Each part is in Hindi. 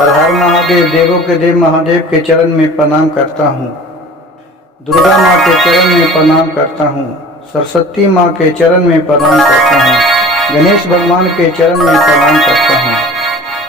हर हर महादेव। देवों के देव महादेव के चरण में प्रणाम करता हूँ। दुर्गा माँ के चरण में प्रणाम करता हूँ। सरस्वती माँ के चरण में प्रणाम करता हूँ। गणेश भगवान के चरण में प्रणाम करता हूँ।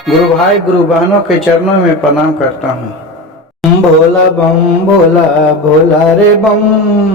गुरु भाई गुरु बहनों के चरणों में प्रणाम करता हूँ। भोला बम भोला भोला रे बम,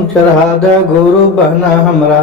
चढ़ा द गुरु बहना हमरा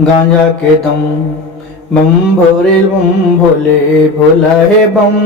गांजा के दम। बम भोरे बम भोले भोला हे बम,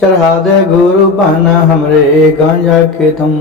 चढ़ा दे गुरु बहना हमरे गांजा के दम।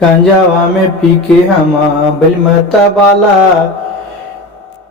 गांजावा में पी के हमा बलमता वाला,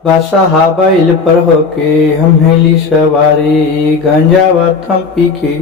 बासा बैल पर होके हम हेली सवारी। गांजावा थम पी के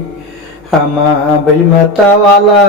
हमा बलमता वाला,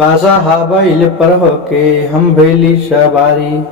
बासा बैल पर होके हम भेली सवारी।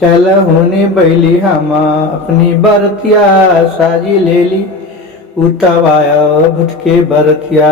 चल होने बैली हमा अपनी बरतिया, साजी ले ली उतावाया भूत के बरतिया।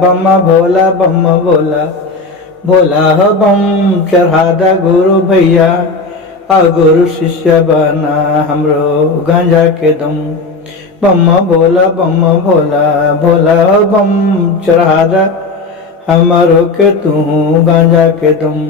बम्मा भोला बम्मा भोला भोला हो बम, चढ़ा दा गुरु भैया आ गुरु शिष्य बना हमरो गांजा के दम। बम्मा भोला बम्मा भोला भोला हो बम, चढ़ा दा हमारो के तू गांजा के दम।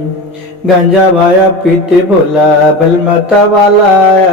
गांजा वाया पीते भोला बलमता वाला,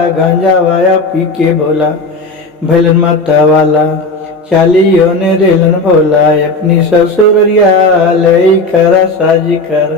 गांजा वाया पी के भोला बलमता वाला। चालियों ने रेलन भोला अपनी ससुरिया, लई कर साजी कर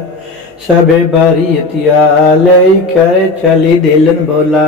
सबे बारियतिया। लई कर चली देलन भोला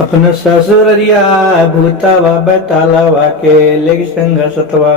अपना ससुरिया, भूतावा बतालावा के लेग संग सतवा।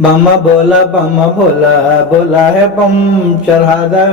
बम्मा भोला भोला है बम, चढ़ा दा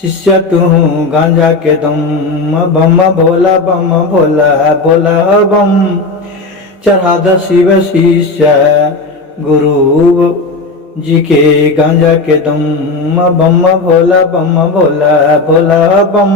शिष्य तू गांजा के दम। बम्मा भोला भोला हो बम, चढ़ा दा शिव शिष्य गुरु जी के गांजा के दम। बम्मा भोला भोला हो बम,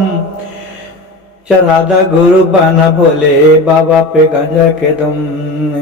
चढ़ा दा गुरु बाना भोले बाबा पे गांजा के दम।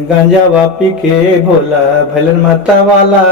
गांजा वापी के भोला भलन माता वाला,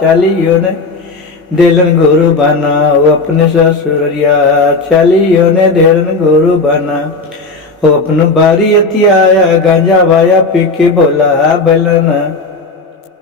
चालियों ने देलन गुरु बना वो अपने ससुरिया। चालियों ने देलन गुरु बना वो अपने बारी अतिया। गांजा वाया पी के भोला भलन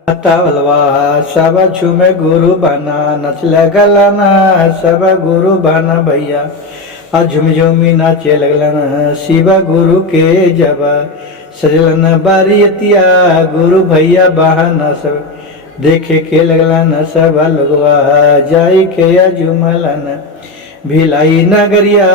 माता वालवा, सब झूमे गुरु बना नच लगलाना। सब गुरु बना भैया आ झुम झुमी नाचे लगलन। शिवा गुरु के जब सजलन बारियतिया, गुरु भैया बहाना सब देखे के लगलन। सब लोगवा जाई के झुमलन भिलाई नगरिया,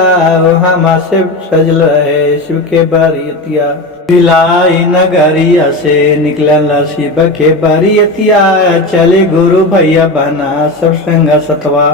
वहाँ से सजल है शिव के बारियतिया। भिलाई नगरिया से निकलला शिव के बारियतिया, चले गुरु भैया बहाना सब संग सतवा।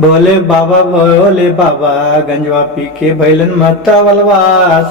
भोले बाबा गंजवा पी के भैलन माता वलवा।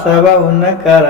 सब उन कर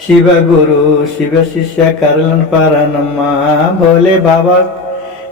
शिव गुरु शिव शिष्य करलन परनमा। भोले बाबा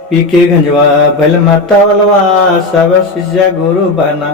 पी के गंजवा भैल माता वलवा, सब शिष्य गुरु बना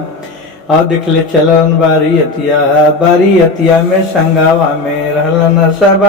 और दिखले चलन बारी अतिया में संगावा में रहलन सब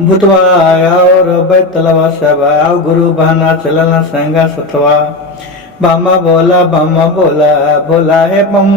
भूतवा और बैतलवा। सब गुरु बना चलन संगा सतवा। बामा भोला भोला है बम,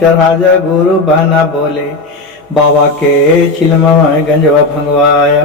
चढ़ा जा गुरु बना बोले बाबा के चिलमा गंजवा भंगवाया।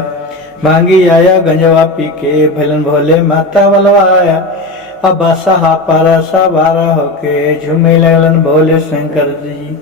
भांगी आया गंजवा पी के भलन भोले माता बलवाया। अब बासा पारा सा बारा होके झूमे लगलन भोले शंकर जी।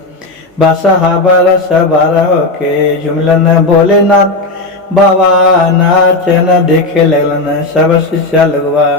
बासा बारा सा बारा होके झुमलन भोलेनाथ बाबा। नाच न देखे लगलन सब शिष्य लगवा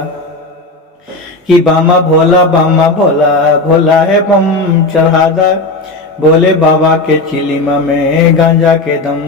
कि बामा भोला भोला है बम, चढ़ा दा बोले बाबा के चिलिमा में गांजा के दम।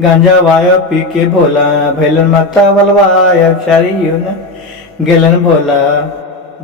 गांजा वाया पी के भोला भैलन माता बलवाया। चारियों ने गेलन भोला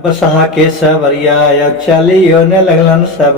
बसहा के सवरिया। चालियों ने लगलन सब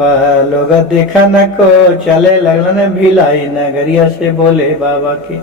लोग देखा न को, चले लगलन भिलाई नगरिया से बोले बाबा के।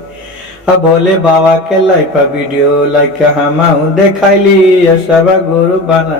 अब भोले बाबा के लाइक वीडियो लाइक हम देखली। सब गुरु बना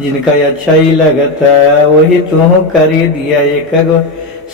जिनका अच्छा ही लगता वही तू करी दिया। एक गो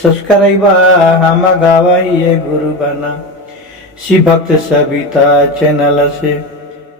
सब्सक्राइबा हम गावा ही गुरु बना। शिव भक्त सविता चैनल से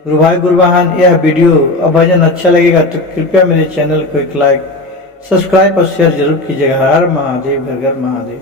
गुरु भाई गुरु बहन, यह वीडियो और भजन अच्छा लगेगा तो कृपया मेरे चैनल को एक लाइक सब्सक्राइब और शेयर जरूर कीजिएगा। हर महादेव घर घर महादेव।